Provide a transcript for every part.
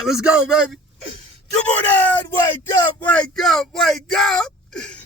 right, let's go, baby. Good morning. Wake up, wake up, wake up.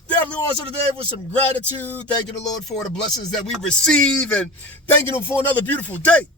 Definitely want to start the day with some gratitude, thanking the Lord for the blessings that we receive and thanking Him for another beautiful day.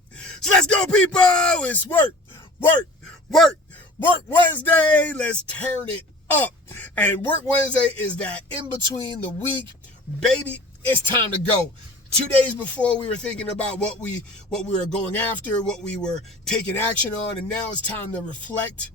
So let's go, people. It's work Wednesday. Let's turn it up. And work Wednesday is that in between the week, baby, it's time to go. 2 days before we were thinking about what we were going after, what we were taking action on, and now it's time to reflect,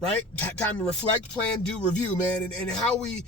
right? Time to reflect, plan, do, review, man. And how we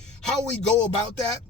go about that,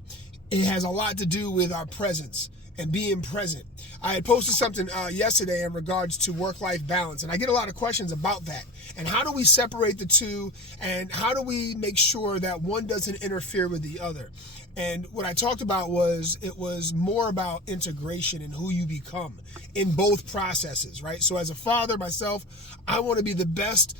it has a lot to do with our presence and being present. I had posted something yesterday in regards to work-life balance, and I get a lot of questions about that. And how do we separate the two, and how do we make sure that one doesn't interfere with the other? And what I talked about was, it was more about integration and who you become in both processes, right? So as a father myself, I want to be the best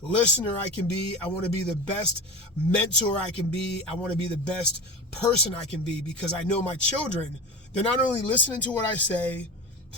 listener I can be. I want to be the best mentor I can be. I want to be the best person I can be, because I know my children, they're not only listening to what I say,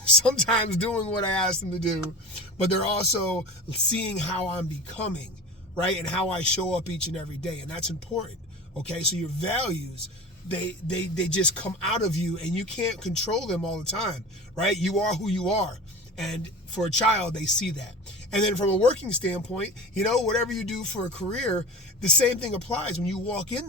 sometimes doing what I ask them to do, but they're also seeing how I'm becoming, right? And how I show up each and every day. And that's important, okay? So your values, they just come out of you, and you can't control them all the time, right? You are who you are. And for a child, they see that. And then from a working standpoint, whatever you do for a career, the same thing applies. When you walk in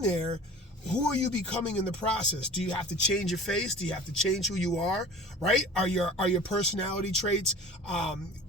there, who are you becoming in the process? Do you have to change your face? Do you have to change who you are, right? Are your personality traits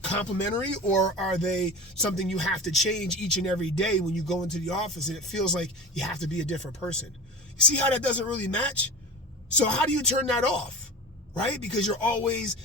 complementary, or are they something you have to change each and every day when you go into the office and it feels like you have to be a different person? You see how that doesn't really match? So how do you turn that off, right? Because you're always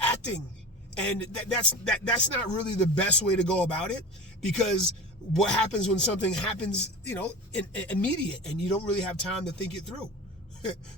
acting, and that's not really the best way to go about it, because what happens when something happens, immediate, and you don't really have time to think it through?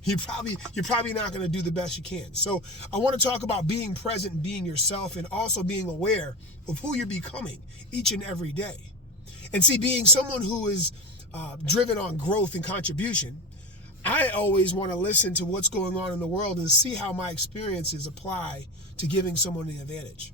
You're probably not going to do the best you can. So I want to talk about being present and being yourself, and also being aware of who you're becoming each and every day. And see, being someone who is driven on growth and contribution, I always want to listen to what's going on in the world and see how my experiences apply to giving someone the advantage.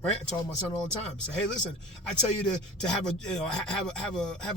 Right? I tell my son all the time. Say, hey, listen, I tell you to have an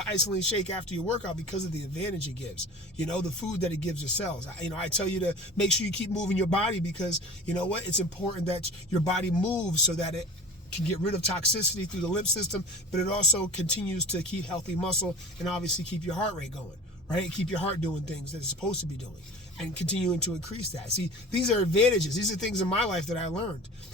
ice shake after your workout because of the advantage it gives. The food that it gives your cells. I tell you to make sure you keep moving your body, because it's important that your body moves so that it can get rid of toxicity through the lymph system, but it also continues to keep healthy muscle and obviously keep your heart rate going, right? Keep your heart doing things that it's supposed to be doing, and continuing to increase that. See, these are advantages. These are things in my life that I learned.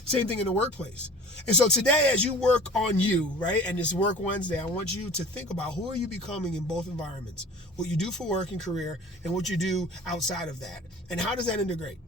Same thing in the workplace. And so today, as you work on you, right, and it's Work Wednesday, I want you to think about, who are you becoming in both environments? What you do for work and career, and what you do outside of that. And how does that integrate?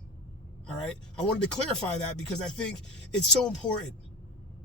All right? I wanted to clarify that, because I think it's so important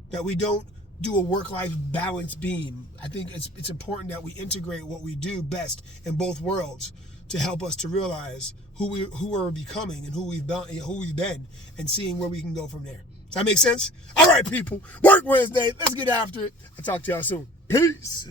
that we don't do a work-life balance beam. I think it's important that we integrate what we do best in both worlds, to help us to realize who we're becoming and who we've been, and seeing where we can go from there. Does that make sense? All right, people. Work Wednesday. Let's get after it. I'll talk to y'all soon. Peace.